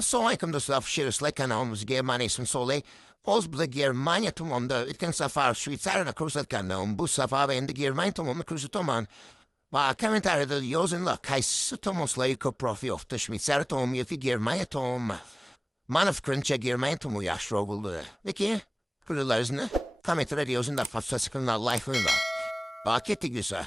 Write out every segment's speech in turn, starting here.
Assalomu alaykum do'stlar, Shirishli kanalimiz Germaniya ismi Soley. O'z bilan Germaniya tomonida o'tgan safar Shveysariyani ko'rsatgandim. Bu safar endi Germaniya tomonini ko'rsataman. Va kommentariyada yozinglar, qaysi tomon sizlarga ko'proq yoqdi, Shveysariya tomoni yoki Germaniya tomoni? Mani fikrimcha Germaniya tomoni yaxshiroq bo'ldi. Lekin fikrlaringizni kommentariyada yozinglar, podpis qilinglar, like qilinglar. Va ketdik do'stlar.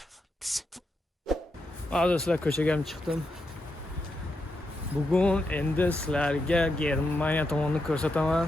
Do'stlar, ko'chaga chiqdim. Bugun endi sizlarga Germaniya tomonini ko'rsataman.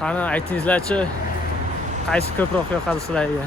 Qani aytingizlarchi, qaysi ko'proq yoqadi sizlarga?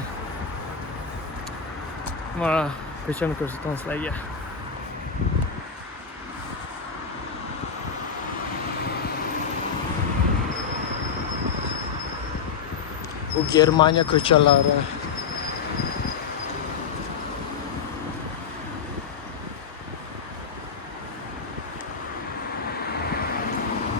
Mana ko'chani ko'rsataman sizlarga. Bu Germaniya ko'chalari.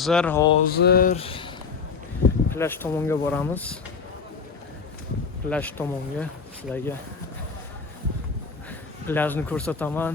Bizlar hozir plaj tomonga boramiz. Plaj tomonga sizlarga plajni ko'rsataman.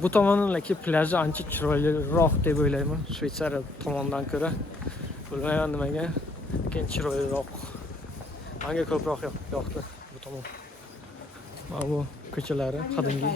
Bu tomondagi plaji ancha chiroyliroq deb o'ylayman, Shveysariya tomonidan ko'ra. Bilmayman nimaga, lekin chiroyliroq. Menga ko'proq yoqdi bu tomon. Mana bu ko'chalari qadimgi.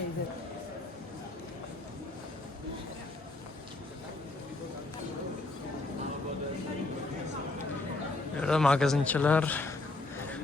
Yerda magazinchilar,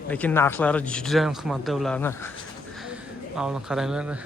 lekin narxlari juda ham qimmatda ularni. Mana qaranglar.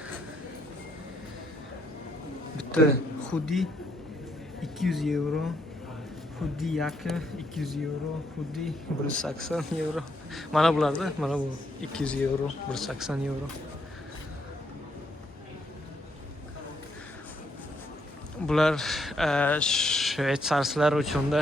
Bitta xuddi 200 euro, xuddi yaka 200 euro, xuddi 180 euro. Mana bularda, mana bu 200 euro, 180 euro. Bular shveysarlar uchun da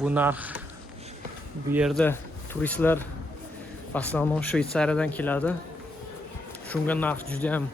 bu narx. Bu yerda turistlar aslında Shveysariyadan keladi. Shunga narx juda ham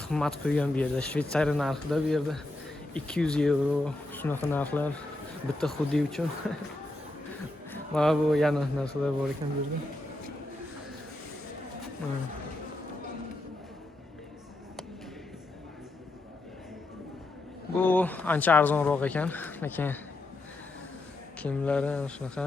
qimmat qo'ygan bu yerda. Shveysariya narxida bu yerda 200 euro shunaqa narxlar bitta xuddi uchun. Mana bu yana narsalar bor ekan bu yerda. Bu ancha arzonroq ekan, lekin kiyimlari shunaqa.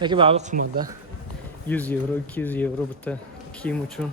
Lekin baribir qimmatda. 100 euro, 200 euro bitta kiyim uchun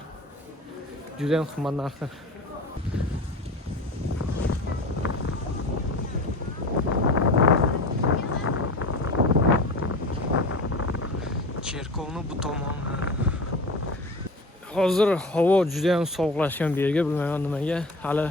juda ham qimmat narxlar. Cherkovni bu tomon. Hozir havo juda ham sovuqlashgan bu yerga, bilmayman nimaga. Hali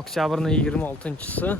oktyabrning 26-si.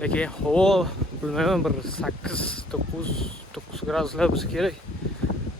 Lekin havo bilmayman bir 8-9 graduslar bo'lsa kerak.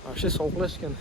Vaqti sovuqlashgan.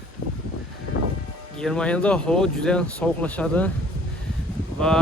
Germaniyada havo juda ham sovuqlashadi va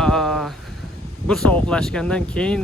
bir sovuqlashgandan keyin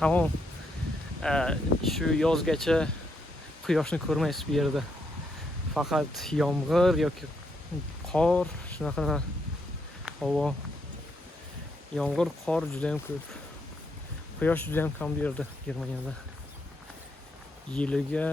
tamom shu yozgacha quyoshni ko'rmaysiz bu yerda. Faqat yomg'ir yoki qor, shunaqa havo. Yomg'ir, qor juda ham ko'p. Quyosh juda ham kam bu yerda Germaniyada. Yiliga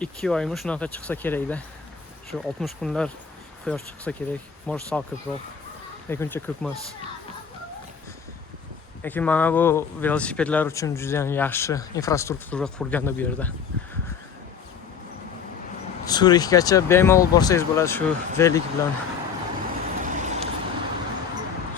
2 oymi shunaqa chiqsa kerak-da. Shu 60 kunlar quyosh chiqsa kerak. Mo'sh sal ko'proq. Lekin uncha ko'p emas. Lekin mana bu velosipedlar uchun juda ham yaxshi infrastruktura qurganda bu yerda. Surixgacha bemalol borsangiz bo'ladi shu velik bilan.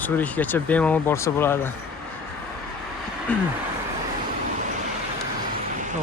Surixgacha bemalol borsa bo'ladi.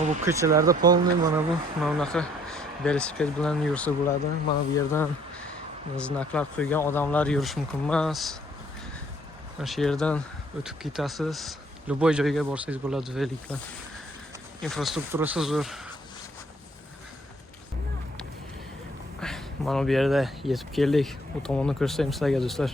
Bu ko'chalarda polni mana bunaqa velosiped bilan yursa bo'ladi. Mana bu yerdan znaklar qo'ygan odamlar yurish mumkin emas. Shu yerdan o'tib ketasiz. Любой joyga borsangiz bo'ladi velik bilan. Infrastrukturasi zo'r. Mana bu yerda yetib keldik. Bu tomonni ko'rsatayim sizlarga do'stlar.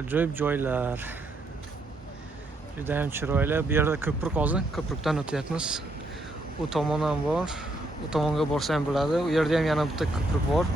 Ajoyib joylar. Juda ham chiroyli. Bu yerda ko'prik hozir, ko'prikdan o'tyapmiz. U tomon ham bor. u tomonga borsa ham bo'ladi. U yerda ham yana bitta ko'prik bor.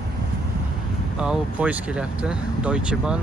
U poyezd kelyapti. Deutsche Bahn.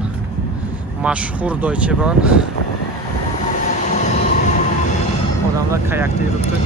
Mashhur Deutsche Bahn. Odamlar kayakda yuribdi.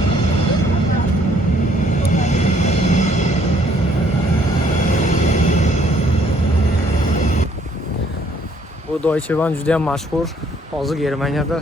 Bu Deutsche Bahn juda ham mashhur. Hozir Germaniyada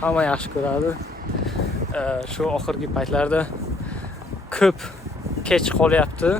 hamma yaxshi ko'radi. Shu oxirgi paytlarda ko'p kech qolyapti.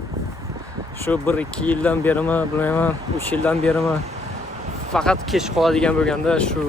Shu 1-2 yildan berimi, bilmayman, 3 yildan berimi faqat kech qoladigan bo'lganda shu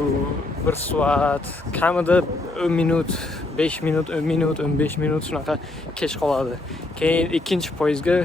1 soat, kamida 10 minut, 5 minut, 10 minut, 15 minut shunaqa kech qoladi. Keyin ikkinchi poyezdga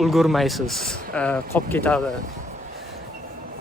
ulgurmaysiz, qolib ketadi.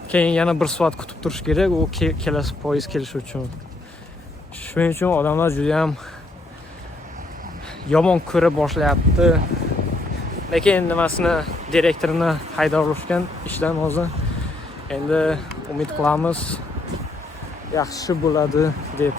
Keyin yana 1 soat kutib turish kerak, u kelasi poyezd kelishi uchun. Shuning uchun odamlar juda ham yomon ko'ra boshlayapti. Lekin nimasini direktorini haydab olishgan ishdan hozir. Endi umid qilamiz yaxshi bo'ladi deb.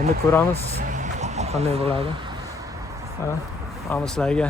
Endi ko'ramiz qanday bo'ladi. Mana sizlarga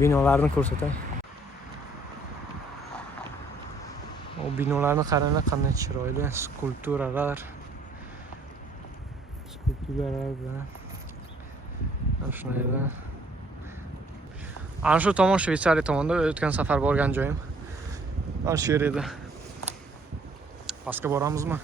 binolarni ko'rsatay. O binolarni qaranglar, qanday chiroyli skulpturalar bilan. Shunday. Ana shu tomon Shveysariya tomonda o'tgan safar borgan joyim. Ana shu yer edi. Pastga boramizmi?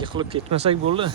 Yiqilib ketmasak bo'ldi.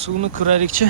Suvni ko'raylikchi.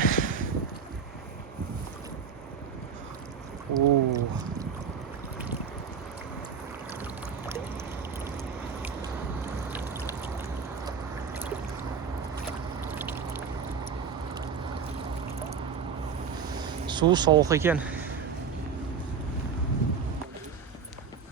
Suv sovuq ekan.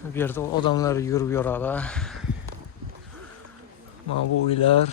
Bu yerda odamlar yurib yuradi. Mana bu uylar.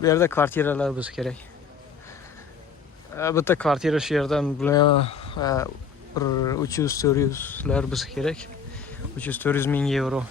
Bu yerda kvartiralar biz kerak. Bitta kvartira shu yerdan bilmayman 300-400 lar biz kerak. 300-400 ming yevro.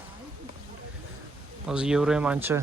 Hozir yevro ham ancha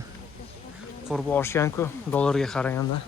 qurbi oshgan-ku dollarga qaraganda.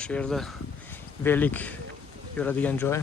Shu yerda belik yuradigan joy.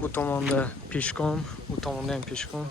Bu tomonda peshkom, bu tomonda ham peshkom.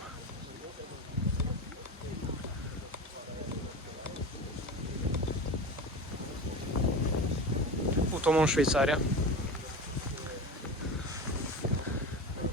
Bu tomon Shveysariya.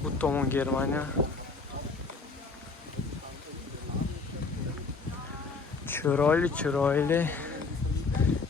Bu tomon Germaniya. Chiroyli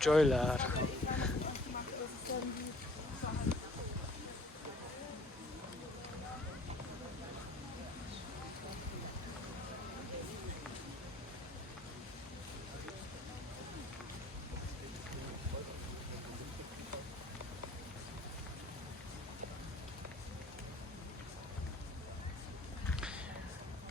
joylar.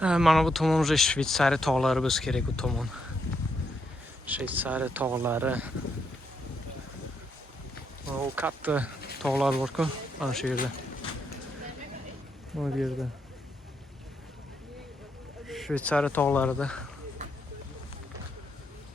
Mana bu tomon Shveysariya tog'lari biz kerak, bu tomon. Shveysariya tog'lari. O katta tog'lar bor-ku, ana shu yerda. Bu yerda. Shveysariya tog'larida.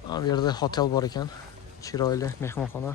Bu yerda hotel bor ekan. Chiroyli mehmonxona.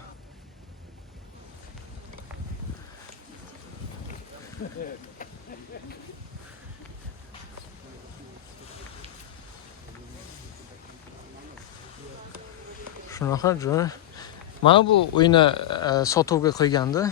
Shunaqa joy. Mana bu uyni sotuvga qo'ygandi.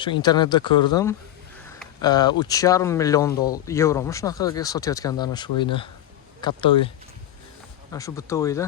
Shu internetda ko'rdim. 3,5 million yevromi shunaqaga sotayotganda ana shu uyni. Katta uy. Ana shu bitta uyda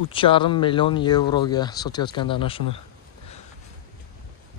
3,5 million yevroga sotayotganda ana shuni.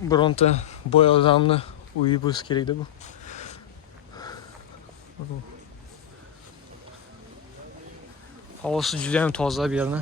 Bironta boy odamni uyi bo'lsa kerak-da bu. Havosi juda ham toza bu yerni.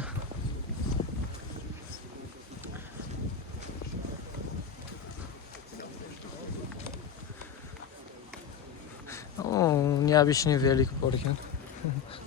Необычный velik bor ekan.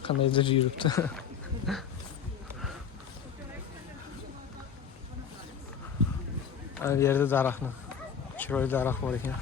Qandaydir yuribdi. Bu yerda daraxtni. Chiroyli daraxt bor ekan.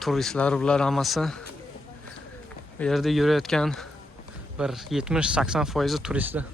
Turistlar bular hammasi. Bu yerda yurayotgan bir 70-80% turistlar.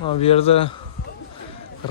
Bu yerda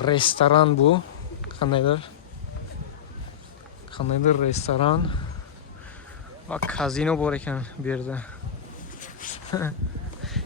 restoran bu. Qandaydir restoran va kazino bor ekan bu yerda.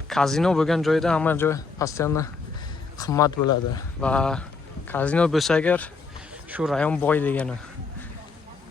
Kazino bo'lgan joyda hamma joy постоянно qimmat bo'ladi va kazino bo'lsa agar shu rayon boy degani.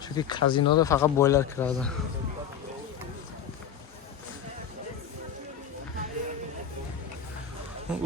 Chunki kazinoda faqat boylar kiradi.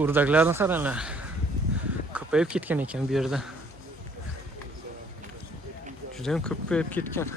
O'rdaklarni qaranglar. Ko'payib ketgan ekan bu yerda. Juda ham ko'payib ketgan.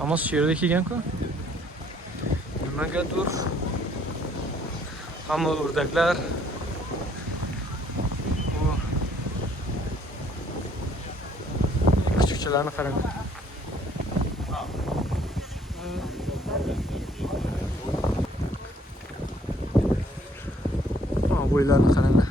Ama shu yerda kelgan-ku. Nimagadir hamma o'rdaklar kuchukchalarni qarang. Bo'ylarni qaranglar.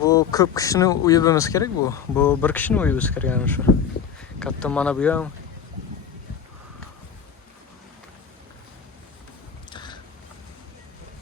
Bu ko'p kishini uyi bo'lmasa kerak bu. Bu bir kishini uyi bo'lsa kerak ana shu. Katta mana bu ham.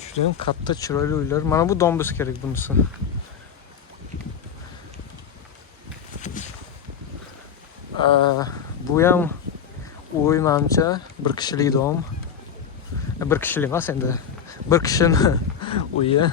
Juda ham katta chiroyli uylar. Mana bu dom bo'lsa kerak bunisi. Bu ham uy menimcha bir kishilik dom. Bir kishilik emas endi. Bir kishini uyi.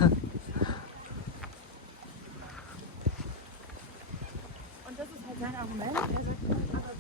Und das ist halt sein Argument. Er sagt, aber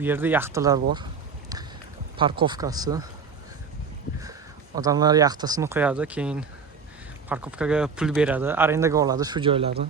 Bu yerda yaxtalar bor. Parkovkasi. Odamlar yaxtasini qo'yadi, keyin parkovkaga pul beradi, arendaga oladi shu joylarni.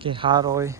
Keyin har oy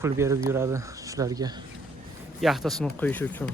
pul berib yuradi shularga yaxtasini qo'yish uchun.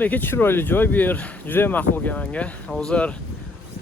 Lekin chiroyli joy bu yer, juda ma'qul menga. Hozir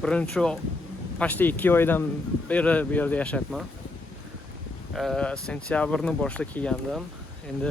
birinchi pashta 2 oydan beri bu yerda yashayapman. Sentyabrning boshida kelgandim. Endi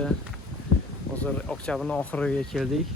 hozir oktyabrning oxiriga keldik.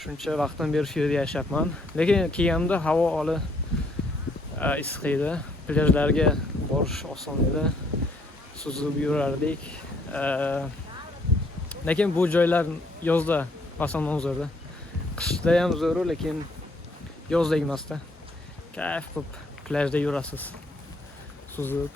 Shuncha vaqtdan beri shu yerda yashayapman. Lekin kelganimda havo oli issiq edi. Plyajlarga borish oson edi. Suzib yurardik. Lekin bu joylar yozda oson zo'rda. Qishda ham zo'r, lekin yozda emasda. Kayf qilib plyajda yurasiz. Suzib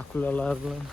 akulalar bilan.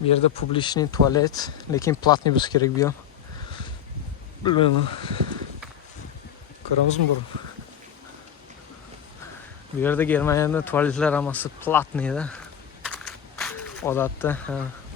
Bu yerda publichniy tualet, lekin platniy bo'lsa kerak bu ham. Bilmayman. Ko'ramizmi buni? Bu yerda Germaniyada tualetlar hammasi platniyda. Odatda,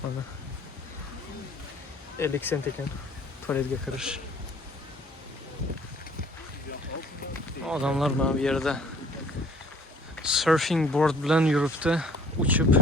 mana 50 sent ekan tualetga kirish. Odamlar mana bu yerda surfing board bilan yuribdi, uchib.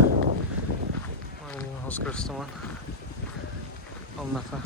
Hozir ko'rsataman. Alnafa.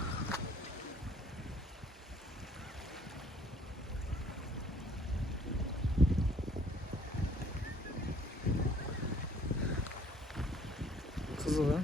Qiziq-a?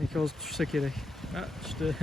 Lekin hozir tushsa kerak. Ha, tushdi.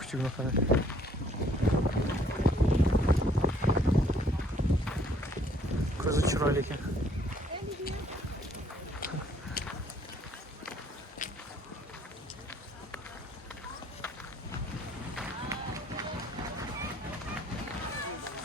Küçük bakalım. Ko'zi chiroyli ekan.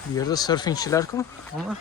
Bu yerda surfingchilar-ku, ammo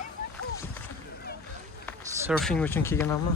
surfing uchun kelgan ammo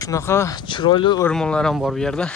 shunaqa chiroyli o'rmonlar ham bor bu yerda.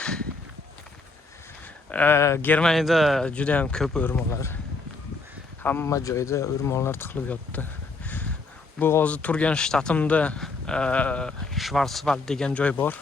Germaniyada juda ham ko'p o'rmonlar. Hamma joyda o'rmonlar tiqilib yotdi. Bu hozir turgan shtatimda Schwarzwald degan joy bor.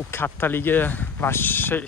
U kattaligi vashshay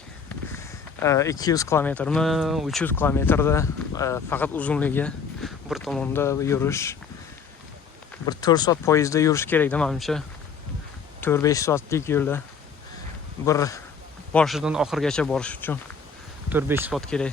200 kilometrmi, 300 kilometrda faqat uzunligi bir tomonda yurish. Bir 4 soat poyezdda yurish kerak menimcha. 4-5 soatlik yo'lda bir boshidan oxirigacha borish uchun 4-5 soat kerak.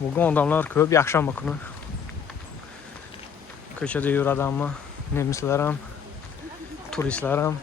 Bugun odamlar ko'p, yakshanba kuni. Ko'chada yuradi hamma, nemislar ham, turistlar ham.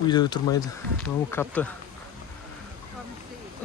Uyda o'tirmaydi. Bu katta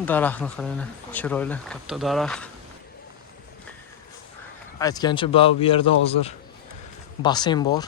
daraxtni qarang, chiroyli katta daraxt. Aytgancha bu yerda hozir basen bor.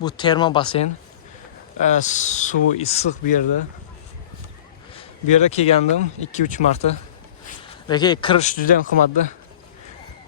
Bu termo basen. Suv issiq bu yerda. Bu yerga kelgandim 2-3 marta. Lekin kirish juda ham qimmatda.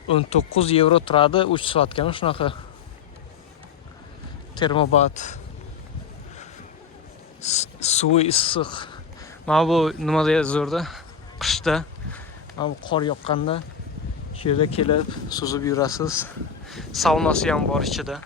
19 euro turadi 3 soatga shunaqa. Termobat. Suv issiq. Mana bu nimada zo'rda? Qishda. Mana bu qor yoqqanda shu yerda kelib suzib yurasiz. Saunasi ham bor ichida.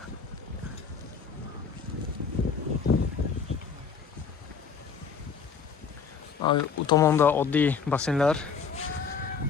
U tomonda oddiy basenlar.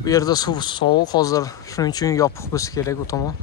Bu yerda suv sovuq hozir, shuning uchun yopiq bo'lsa kerak u tomon.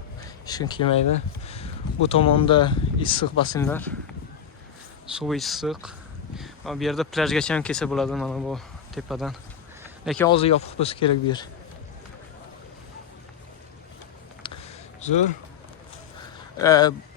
Hech kim kelmaydi. Bu tomonda issiq basenlar. Suv issiq. Bu yerda plyajgacha ham kelsa bo'ladi mana bu tepadan. Lekin hozir yopiq bo'lsa kerak bu yer. Zo'r.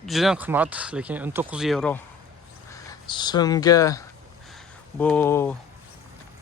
Juda ham qimmat, lekin 19 euro. So'mga bu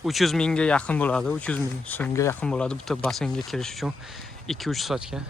300 mingga yaqin bo'ladi, 300 ming so'mga yaqin bo'ladi bitta basenga kirish uchun 2-3 soatga.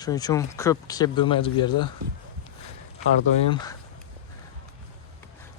Shuning uchun ko'p kelib bo'lmaydi bu yerda. Har doim.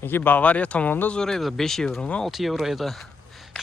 Lekin Bavariya tomonda zo'r edi, 5 euromi, 6 euro edi.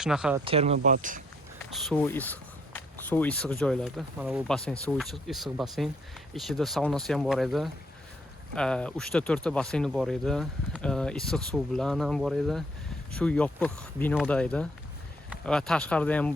Shunaqa termobat, suv issiq joylarda. Mana bu basen, suv issiq basen. Ichida saunasi ham bor edi. 3-4 ta baseni bor edi. Issiq suv bilan ham bor edi. Shu yopiq binoda edi. Va tashqarida ham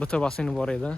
bitta baseni bor edi.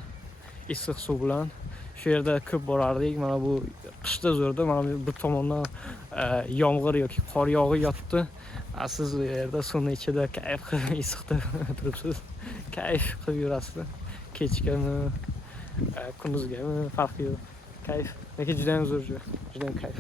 Issiq suv bilan. Shu yerda ko'p borardik. Mana bu qishda zo'rda, mana bir tomondan yomg'ir yoki qor yog'i yotdi. Siz bu yerda suvning ichida kayf qilib issiqda turibsiz. Kayf qilib yurasiz. Kechgami, kunduzgami farqi yo'q. Kayf. Lekin juda ham zo'r joy. Juda ham kayf.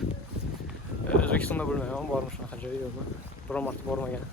O'zbekistonda bilmayman, bormi shunaqa joy yo'qmi? Biror marta bormagan.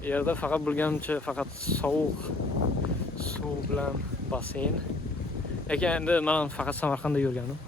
Bu yerda faqat bilganimcha faqat sovuq suv bilan basen. Lekin endi men faqat Samarqandda yurganim.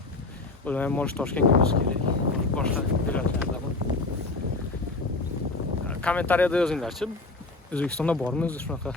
Bilmayman, Mosh Toshkentga bo'lsa kerak. Boshqa viloyatlardami? Kommentariyada yozinglarchi. O'zbekistonda bormi o'zi shunaqa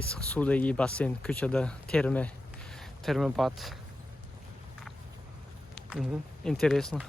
issiq suvdagi basen, ko'chada termobat. Интересно.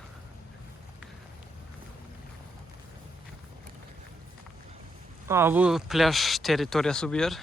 Bu plyaj territoriyasi bu yer.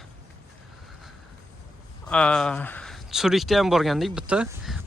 Surikda ham borgandik bitta.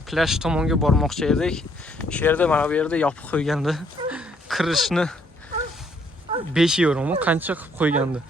Plyaj tomonga bormoqchi edik. Shu yerda mana bu yerda yopib qo'ygandi. Kirishni 5 euromi qancha qilib qo'ygandi.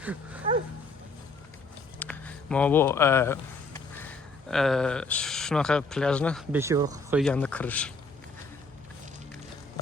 Mana bu shunaqa plyajni 5 euro qilib qo'ygandi kirish.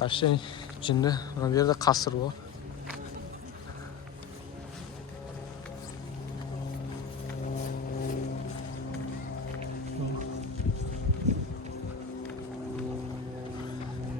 Ashing jinda mana bu yerda qasr bor.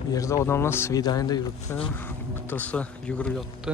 Bu yerda odamlar svidaniyada yuribdi. Bittasi yugurib yotdi.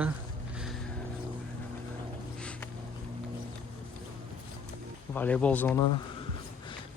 Voleybol zona.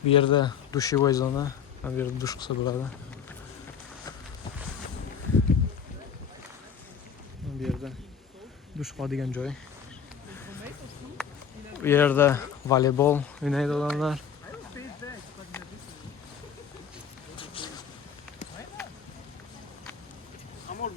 Bu yerda dushevoy zona. Bu yerda dush qilsa bo'ladi. Bu yerda dush qiladigan joy. Bu yerda voleybol o'ynaydi odamlar.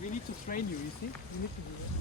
We need to train you, you see? We need to do that.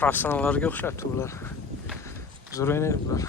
Professionallarga o'xshabdi ular. Zo'r o'ynaydi ular.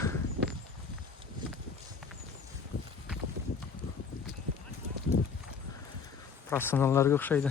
Professionallarga o'xshaydi.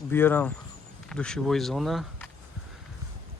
Bu yer ham dushivoy zona.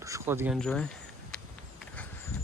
Dush qiladigan joy.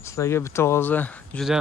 Sizlarga bitta ovozi juda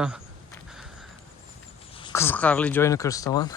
qiziqarli joyni ko'rsataman.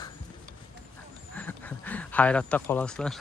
Hayratda qolasizlar.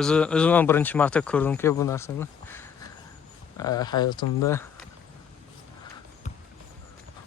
O'zim ham birinchi marta ko'rdimki bu narsani. Hayotimda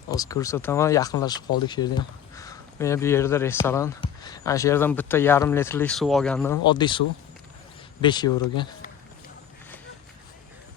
hozir ko'rsataman, yaqinlashib qoldik shu yerda ham. Mana bu yerda restoran. Ana shu yerdan bitta 1,5 litrlik suv olgandim, oddiy suv. 5 euroga.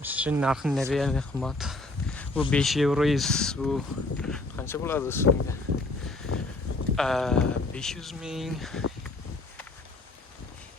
Shu narxi nereal qimmat. Bu 5 euro bu qancha bo'ladi so'mga? 500 ming.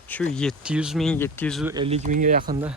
Shu 700 ming, 750 mingga yaqinda.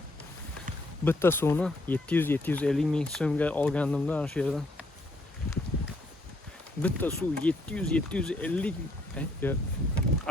Bitta suvni 700-750 ming so'mga olgandimda ana shu yerdan. Bitta suv 700-750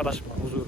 adashma, uzr.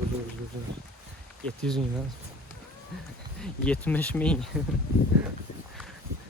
700 ming emas. 70 ming.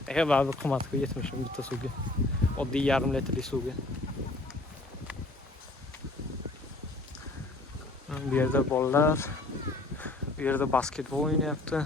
Baribir qimmat-ku 70 ming bitta suvga. Oddiy 1,5 litrlik suvga. Bu yerda bolalar, bu yerda basketbol o'ynayapti.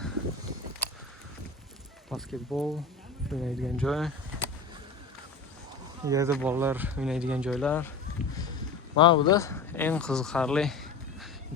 Basketbol o'ynaydigan joy. Bu yerda bolalar o'ynaydigan joylar. Mana bu da eng qiziqarli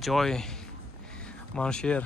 joy. Mana shu yer.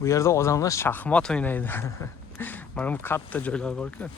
Bu yerda odamlar shaxmat o'ynaydi. Mana bu katta joylar bor-ku.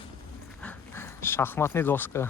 Shaxmatli doska.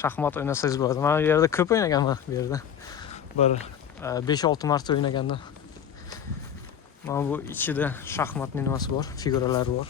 Shaxmat o'ynasangiz bo'ladi. Men bu yerda ko'p o'ynaganman bu yerda. Bir 5-6 marta o'ynagandim. Mana bu ichida shaxmatning nimasi bor, figuralari bor.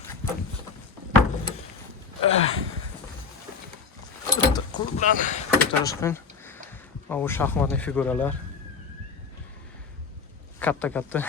Bitta qo'l bilan ko'tarish qiyin. Mana bu shaxmatning figuralar. Katta.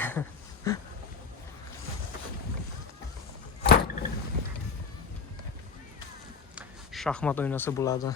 Shaxmat o'ynasa bo'ladi.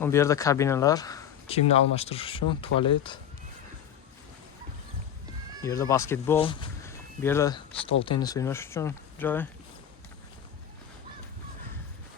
Bu yerda kabinalar, kiyimni almashtirish uchun, tualet. Bu yerda basketbol, bu yerda stol tennis o'ynash uchun joy.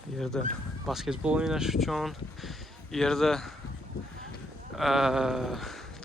Bu yerda basketbol o'ynash uchun, bu yerda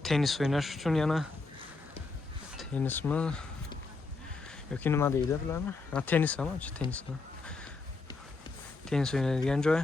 tennis o'ynash uchun yana tennismi yoki nima deydi bularni? Tennis o'ynaydigan joy.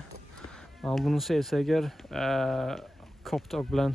Mana bunisi esa agar koptok bilan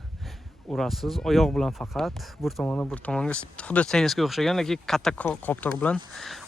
urasiz, oyoq bilan faqat bir tomonga xuddi tennisga o'xshagan, lekin katta koptok bilan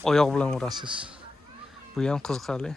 oyoq bilan urasiz. Bu ham qiziqarli.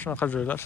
Shunaqa joylar.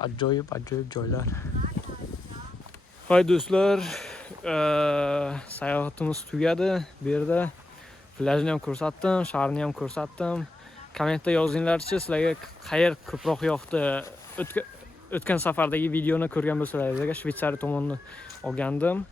Ajoyib joylar. Hoy do'stlar, sayohatimiz tugadi. Bu yerda plyajni ham ko'rsatdim, shaharni ham ko'rsatdim. Kommentda yozinglarchi, sizlarga qayer ko'proq yoqdi. O'tgan safardagi videoni ko'rgan bo'lsalaringiz, Shveysariya tomonni olgandim.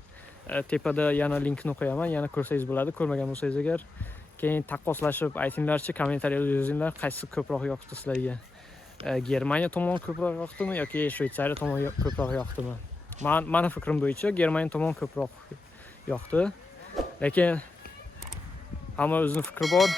Tepada yana linkni qo'yaman, yana ko'rsangiz bo'ladi. Ko'rmagan bo'lsangiz agar, keyin taqqoslashib aytinglarchi, kommentariyada yozinglar, qaysi ko'proq yoqdi sizlarga. Germaniya tomoni ko'proq yoqdimi yoki Shveysariya tomoni ko'proq yoqdimi? Meni fikrim bo'yicha Germaniya tomoni ko'proq yoqdi. Lekin hamma o'zining fikri bor.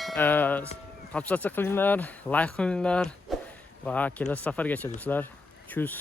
Podpisatsiya qilinglar, like qilinglar va kelasi safargacha do'stlar. Tschüss.